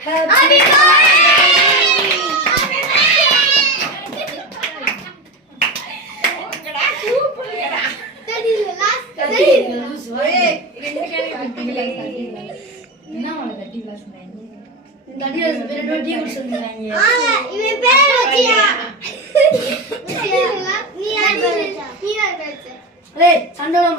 Happy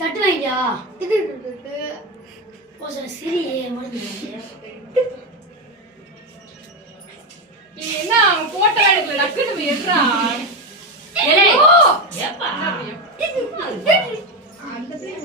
தட்டு வையா சிரி என்ன போட்டோ எடுக்கல டக்குனு ஏறா அந்த பேர்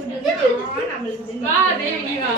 நம்மளுக்கு வா தேவி வா